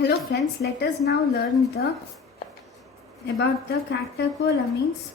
Hello friends, let us now learn about the catecholamines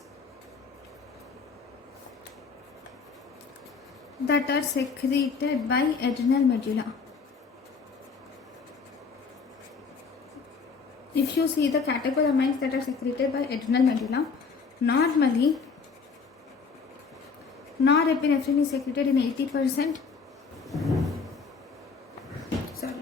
that are secreted by adrenal medulla. If you see the catecholamines that are secreted by adrenal medulla, normally norepinephrine is secreted in 80%.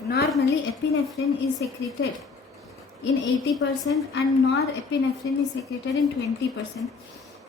Normally epinephrine is secreted in 80% and norepinephrine is secreted in 20%.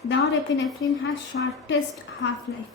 Norepinephrine has shortest half-life.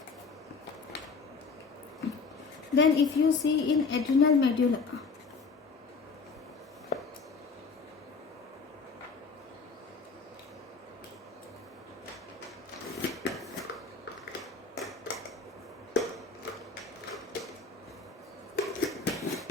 Then if you see in adrenal medulla,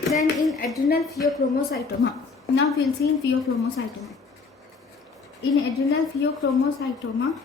then in adrenal pheochromocytoma, now we'll see in pheochromocytoma. In adrenal pheochromocytoma,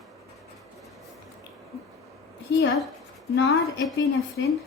here norepinephrine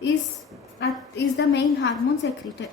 is the main hormone secreted.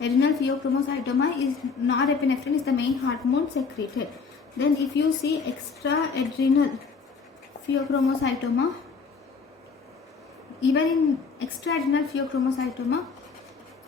Adrenal pheochromocytoma is norepinephrine is the main hormone secreted. Then if you see extra-adrenal pheochromocytoma, even in extra-adrenal pheochromocytoma,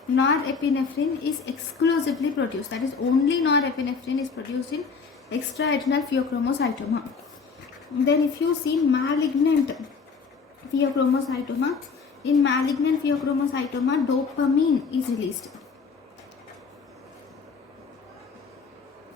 norepinephrine is exclusively produced. That is, only norepinephrine is produced in extra-adrenal pheochromocytoma. Then if you see malignant pheochromocytoma, in malignant pheochromocytoma, dopamine is released.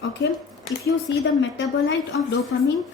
Okay, if you see the metabolite of dopamine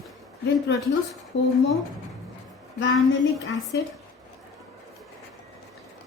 will produce homovanillic acid.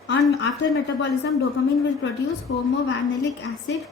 After metabolism, dopamine will produce homovanillic acid.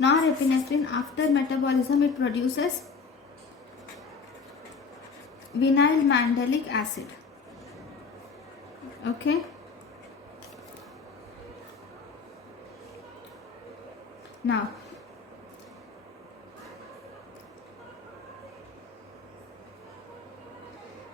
Norepinephrine, after metabolism, it produces vinyl mandelic acid. Okay. Now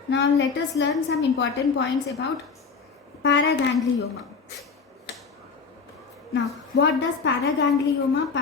let us learn some important points about paraganglioma. Now, what does paraganglioma?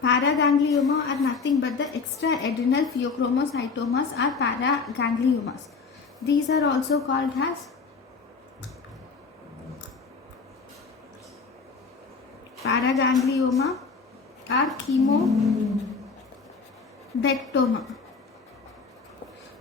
Paraganglioma are nothing but the extra-adrenal pheochromocytomas are paragangliomas. These are also called as paraganglioma or chemodectoma.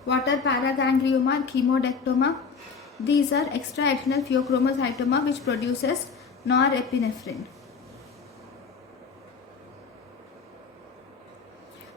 What are paraganglioma and chemodectoma? These are extra-adrenal pheochromocytoma which produces norepinephrine.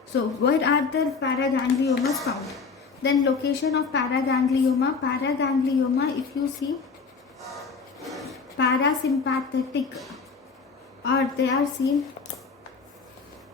So, where are the paragangliomas found? Then location of paraganglioma. Paraganglioma, if you see parasympathetic, or they are seen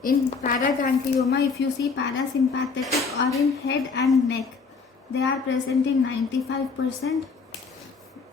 in paraganglioma, if you see parasympathetic or in head and neck, they are present in 95%.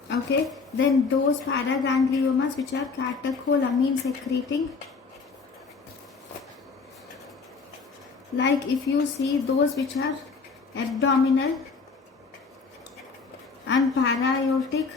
Okay, then those paragangliomas which are catecholamine secreting, like if you see those which are abdominal and para-aortic,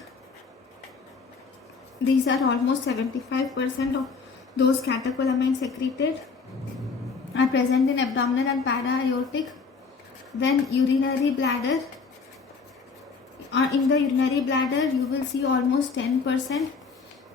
these are almost 75% of those catecholamine secreted are present in abdominal and para-aortic. Then urinary bladder, in the urinary bladder you will see almost 10%.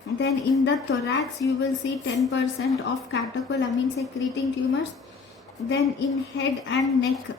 Then in the thorax you will see 10% of catecholamine secreting tumors. Then in head and neck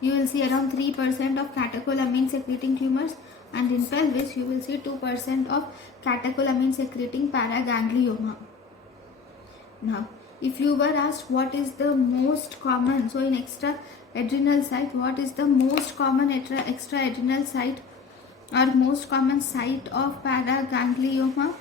you will see around 3% of catecholamine secreting tumors, and in pelvis you will see 2% of catecholamine secreting paraganglioma. Now, if you were asked what is the most common, so in extra-adrenal site, what is the most common extra-adrenal site or most common site of paraganglioma?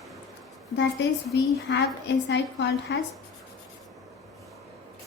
That is, we have a site called as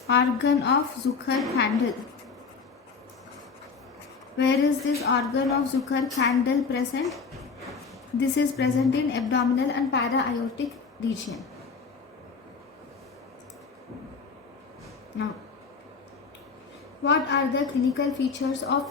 organ of Zucker-Kandel. Where is this organ of Zucker-Kandel present? This is present in abdominal and para-aortic region. Now, what are the clinical features of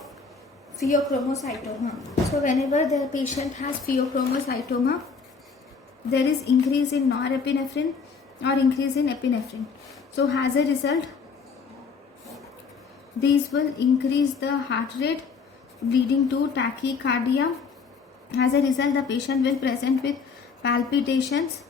pheochromocytoma. So whenever the patient has pheochromocytoma, there is increase in norepinephrine or increase in epinephrine. So as a result, these will increase the heart rate, leading to tachycardia. As a result, the patient will present with palpitations,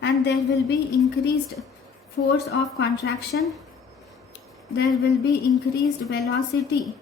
and there will be increased force of contraction. There will be increased velocity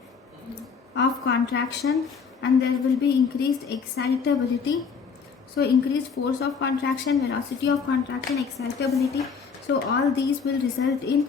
of contraction, and there will be increased excitability. So increased force of contraction, velocity of contraction, excitability. So all these will result in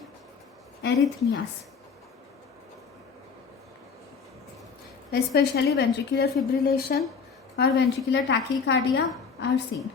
arrhythmias. Especially ventricular fibrillation or ventricular tachycardia are seen.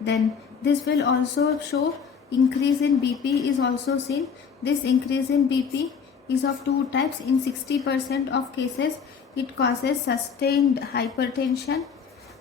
Then this will also show increase in BP is also seen. This increase in BP is of two types. In 60% of cases, it causes sustained hypertension,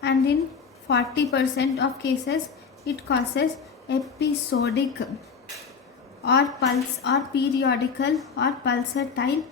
and in 40% of cases, it causes episodic or pulse or periodical or pulsatile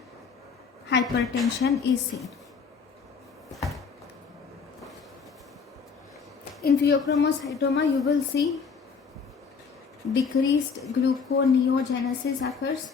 hypertension is seen. In pheochromocytoma, you will see decreased gluconeogenesis occurs,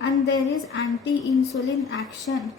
and there is anti-insulin action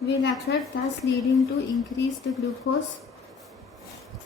will occur, thus leading to increased glucose,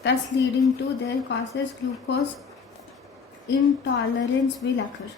thus leading to their causes glucose intolerance will occur.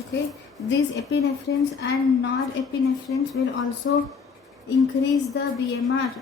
Okay, these epinephrines and norepinephrines will also increase the BMR,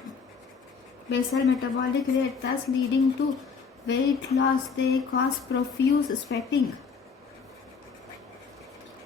basal metabolic rate, thus leading to weight loss. They cause profuse sweating,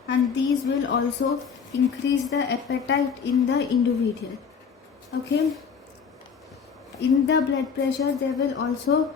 and these will also increase the appetite in the individual. Okay, in the blood pressure, they will also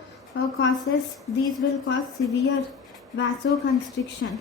these will cause severe vasoconstriction.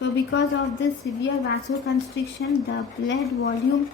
So because of this severe vasoconstriction, the blood volume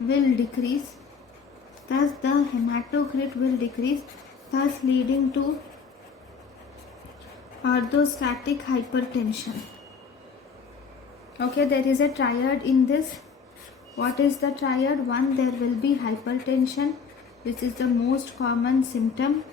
will decrease, thus the hematocrit will decrease, thus leading to orthostatic hypertension. Okay, there is a triad in this. What is the triad? One, there will be hypertension, which is the most common symptom.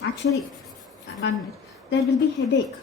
Actually, 1 minute. There will be headache,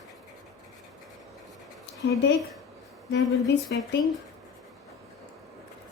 there will be sweating,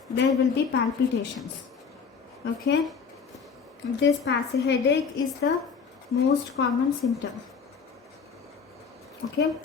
there will be palpitations. Okay, this headache is the most common symptom. Okay,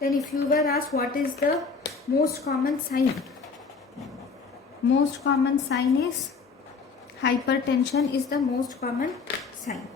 then if you were asked what is the most common sign, most common sign is hypertension is the most common sign.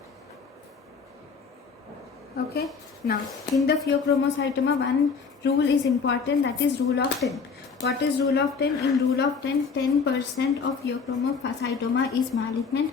Okay, now in the pheochromocytoma, one rule is important, that is rule of 10. What is rule of 10? In rule of 10, 10% of pheochromocytoma is malignant,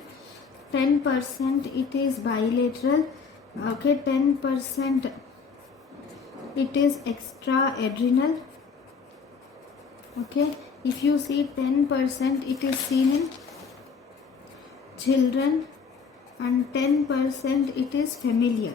10% it is bilateral, okay, 10% it is extraadrenal. Okay, if you see 10% it is seen in children, and 10% it is familial.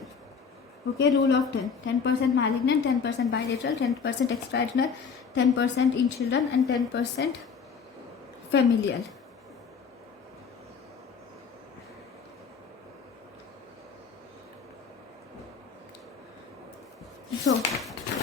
Okay, rule of 10, 10% malignant, 10% bilateral, 10% extraadrenal, 10% in children, and 10% familial. So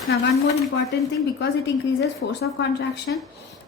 now one more important thing, because it increases force of contraction,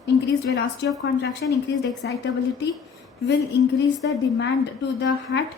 increased velocity of contraction, increased excitability, will increase the demand to the heart.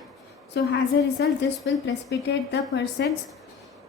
So as a result, this will precipitate the person's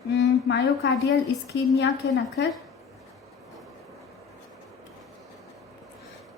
myocardial ischemia can occur,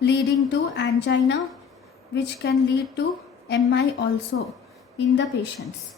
leading to angina, which can lead to MI also in the patients.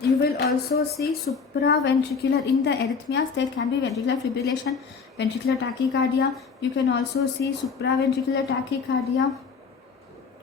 You will also see supraventricular in the arrhythmias. There can be ventricular fibrillation, ventricular tachycardia. You can also see supraventricular tachycardia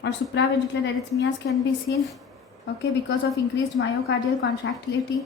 or supraventricular arrhythmias can be seen. Okay, because of increased myocardial contractility.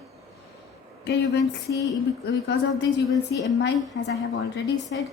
Okay, you will see, because of this you will see MI, as I have already said.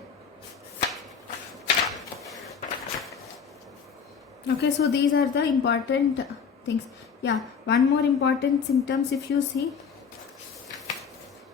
Okay, so these are the important things. Yeah, one more important symptoms if you see.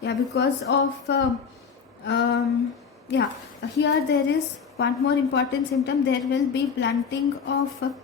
Yeah, because of yeah, here there is one more important symptom. There will be blunting of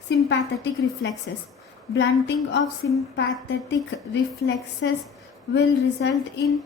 sympathetic reflexes. Blunting of sympathetic reflexes will result in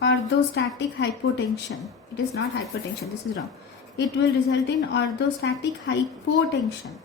orthostatic hypotension. It is not hypertension, this is wrong. It will result in orthostatic hypotension.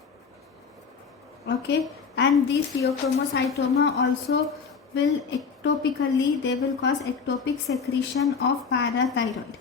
Okay, and this pheochromocytoma also will ectopically, they will cause ectopic secretion of parathyroid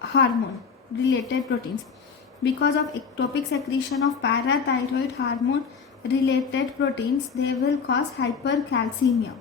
hormone related proteins. Because of ectopic secretion of parathyroid hormone related proteins, they will cause hypercalcemia.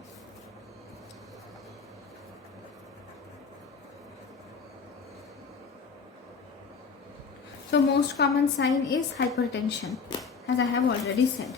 So most common sign is hypertension, as I have already said.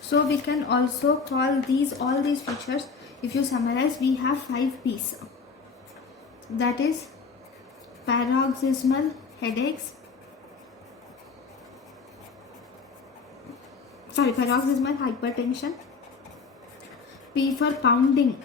So we can also call all these features, if you summarize, we have 5 P's. That is paroxysmal headaches, paroxysmal hypertension. P for pounding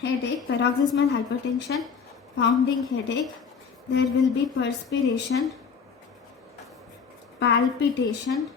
headache, paroxysmal hypertension, pounding headache. There will be perspiration, palpitation,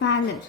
pallor.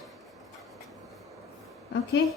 Okay,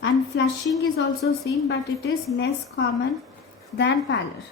and flushing is also seen, but it is less common than pallor,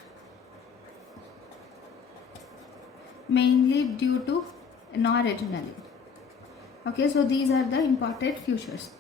mainly due to noradrenaline. Okay, so these are the important features.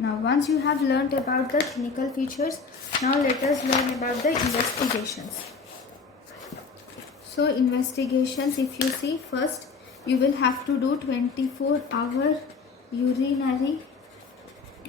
Now once you have learnt about the clinical features, now let us learn about the investigations. So investigations, if you see, first you will have to do 24-hour urinary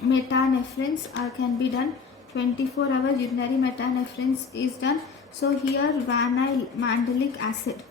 metanephrines can be done. 24-hour urinary metanephrines is done. So here vinyl mandelic acid,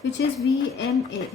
which is VMA,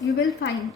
you will find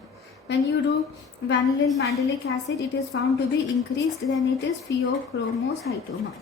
when you do vanillin mandelic acid, it is found to be increased, then it is pheochromocytoma.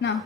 Now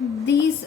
these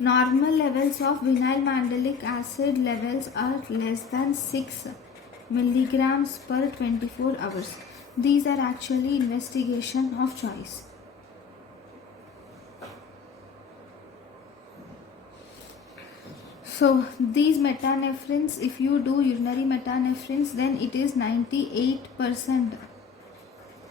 normal levels of vinyl mandelic acid levels are less than 6 milligrams per 24 hours. These are actually investigation of choice. So these metanephrines, if you do urinary metanephrines, then it is 98%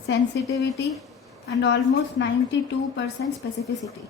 sensitivity and almost 92% specificity.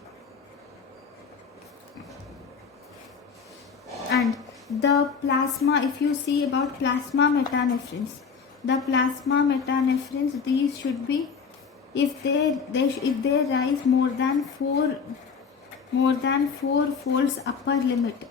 And the plasma, if you see about plasma metanephrines, these should be, if they rise more than 4 folds upper limit,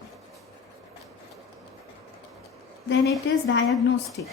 then it is diagnostic.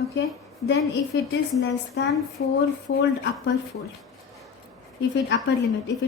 Okay, then if it is less than 4-fold upper fold, if it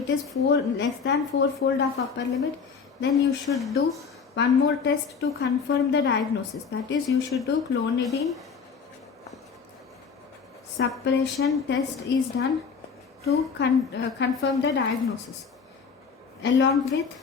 is less than 4-fold of upper limit, then you should do one more test to confirm the diagnosis. That is, you should do clonidine suppression test is done to confirm the diagnosis. Along with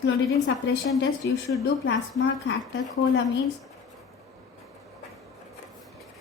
clonidine suppression test, you should do plasma catecholamines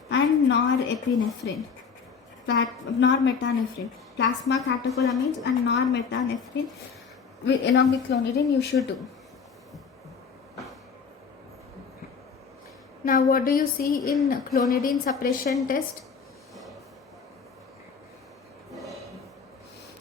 and norepinephrine, normetanephrine. Plasma catecholamines and normetanephrine along with clonidine you should do. Now what do you see in clonidine suppression test?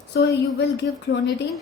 So you will give clonidine.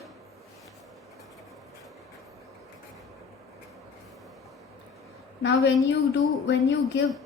Now when you give,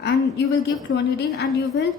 and you will give clonidine, and you will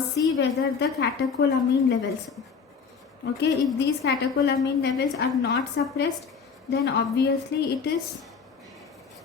see whether the catecholamine levels, okay, if these catecholamine levels are not suppressed, then obviously it is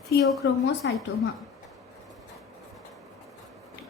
pheochromocytoma.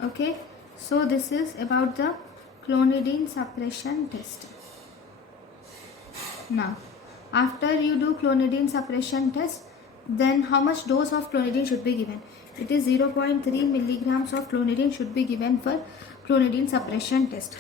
Okay, so this is about the clonidine suppression test. Now, after you do clonidine suppression test, then how much dose of clonidine should be given? It is 0.3 milligrams of clonidine should be given for clonidine suppression test.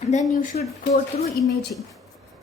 Then you should go through imaging.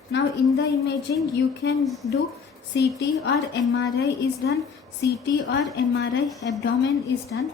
Now in the imaging you can do CT or MRI is done. CT or MRI abdomen is done.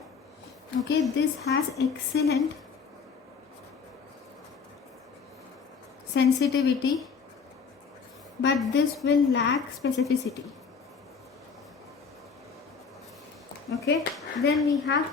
Okay, this has excellent sensitivity, but this will lack specificity. Okay, then we have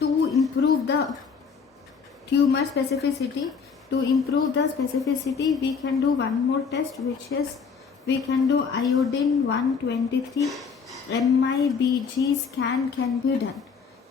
to improve the tumor specificity, we can do one more test, which is we can do iodine 123 MIBG scan can be done.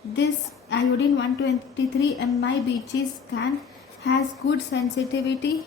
This iodine 123 MIBG scan has good sensitivity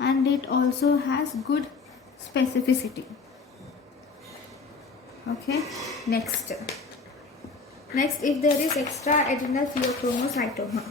and it also has good specificity. Okay, next if there is extraadrenal pheochromocytoma.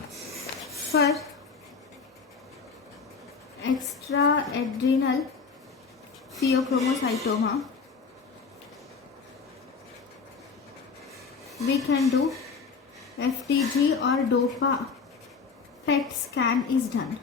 For extraadrenal pheochromocytoma, we can do FDG or DOPA PET scan is done.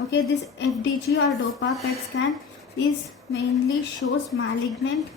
Okay, this FDG or DOPA PET scan is mainly shows malignant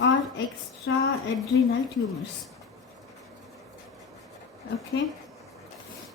or extraadrenal tumors. Okay,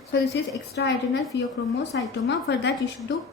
so this is extraadrenal pheochromocytoma. For that you should do,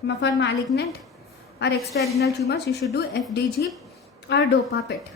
for malignant or extraadrenal tumors, you should do FDG or DOPA PET.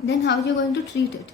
Then how are you going to treat it?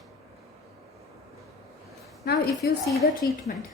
Now if you see the treatment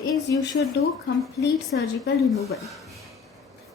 is you should do complete surgical removal.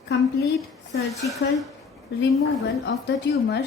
Complete surgical removal of the tumor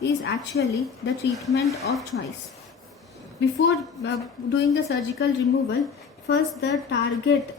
is actually the treatment of choice. Before doing the surgical removal, first the target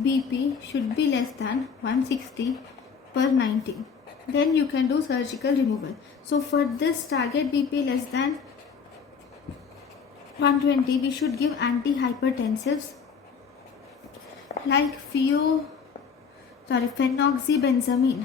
BP should be less than 160/90. Then you can do surgical removal. So for this target BP less than 120, we should give antihypertensives like phenoxybenzamine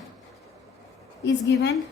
is given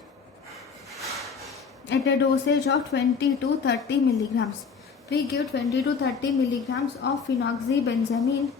at a dosage of 20 to 30 milligrams. We give 20 to 30 milligrams of phenoxybenzamine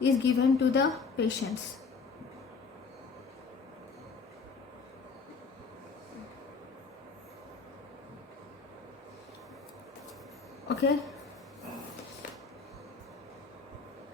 is given to the patients. Okay,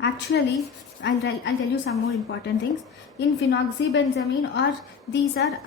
actually I'll tell you some more important things. In phenoxybenzamine, or these are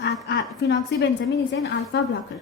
phenoxybenzamine is an alpha blocker.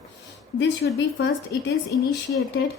This should be first, it is initiated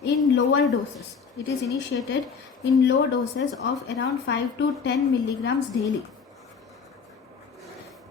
in lower doses. It is initiated in low doses of around 5 to 10 milligrams daily,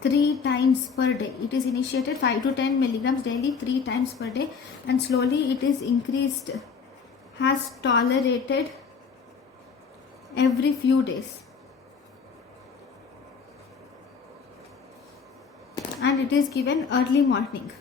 3 times per day. It is initiated 5 to 10 milligrams daily, 3 times per day, and slowly it is increased, has tolerated every few days, and it is given early morning.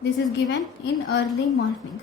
This is given in early morning.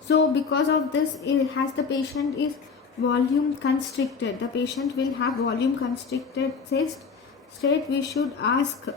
So because of this, it has, the patient is volume constricted. The patient will have volume constricted state. We should ask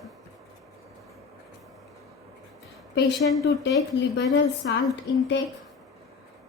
patient to take liberal salt intake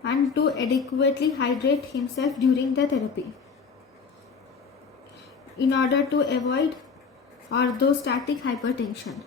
and to adequately hydrate himself during the therapy in order to avoid orthostatic hypotension,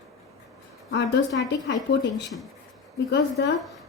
because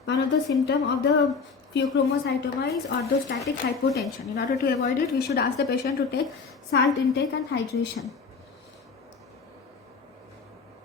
one of the symptom of the pheochromocytoma is orthostatic hypotension. In order to avoid it, we should ask the patient to take salt intake and hydration.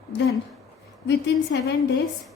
Then within 7 days,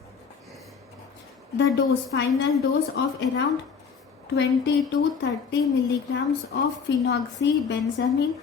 the final dose of around 20 to 30 milligrams of phenoxybenzamine,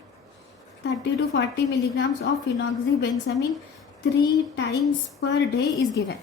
30 to 40 milligrams of phenoxybenzamine 3 times per day is given.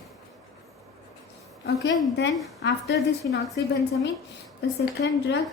Okay, then after this phenoxybenzamine, The second drug,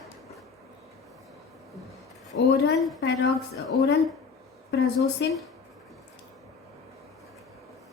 oral prazosin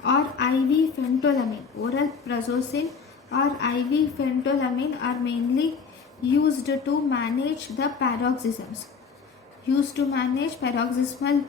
or IV phentolamine. Oral prazosin or IV phentolamine are mainly used to manage the paroxysms, used to manage paroxysmal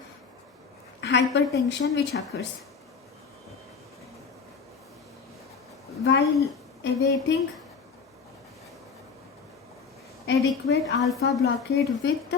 hypertension which occurs while awaiting adequate alpha blockade with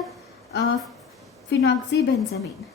phenoxybenzamine.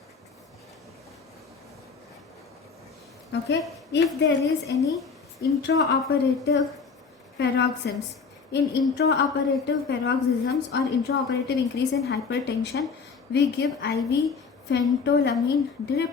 Okay, if there is any intraoperative paroxysms, in intraoperative paroxysms or intraoperative increase in hypertension, we give IV phentolamine drip.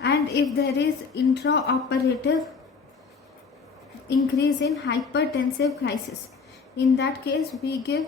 And if there is intraoperative increase in hypertensive crisis, in that case we give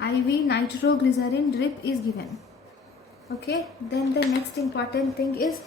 IV nitroglycerin drip is given. Okay, then the next important thing is,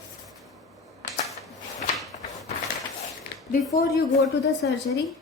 before you go to the surgery,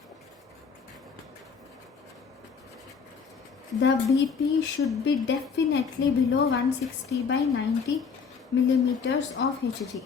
the BP should be definitely below 160 by 90 millimeters of Hg.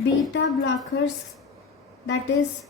Beta blockers, that is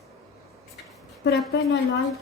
propranolol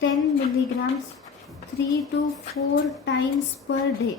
10 milligrams 3 to 4 times per day.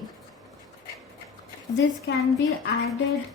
This can be added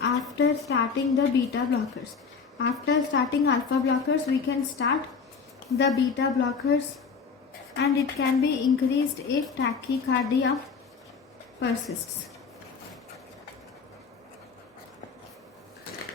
after starting the beta blockers. After starting alpha blockers, we can start the beta blockers, and it can be increased if tachycardia persists.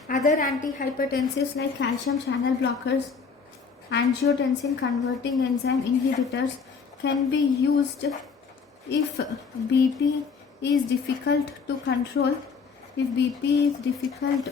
Other antihypertensives like calcium channel blockers, angiotensin converting enzyme inhibitors can be used if BP is difficult to control. If BP is difficult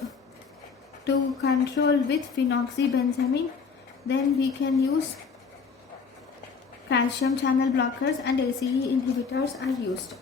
to control with phenoxybenzamine, then we can use calcium channel blockers and ACE inhibitors are used.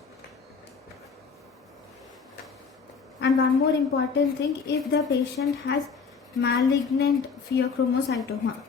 And one more important thing, if the patient has malignant pheochromocytoma,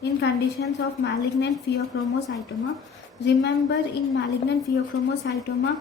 in conditions of malignant pheochromocytoma, remember in malignant pheochromocytoma,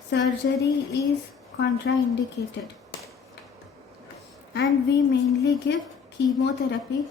surgery is contraindicated, and we mainly give chemotherapy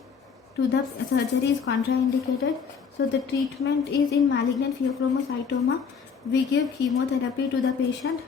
to the surgery is contraindicated. So the treatment is in malignant pheochromocytoma, we give chemotherapy to the patient,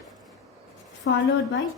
followed by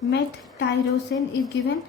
met-tyrosine is given.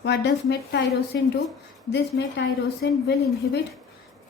What does met-tyrosine do? This met-tyrosine will inhibit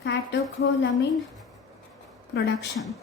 catecholamine production.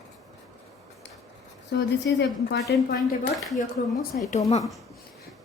So this is an important point about pheochromocytoma.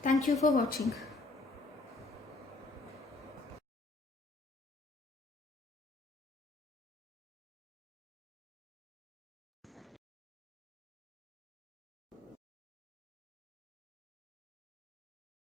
Thank you for watching.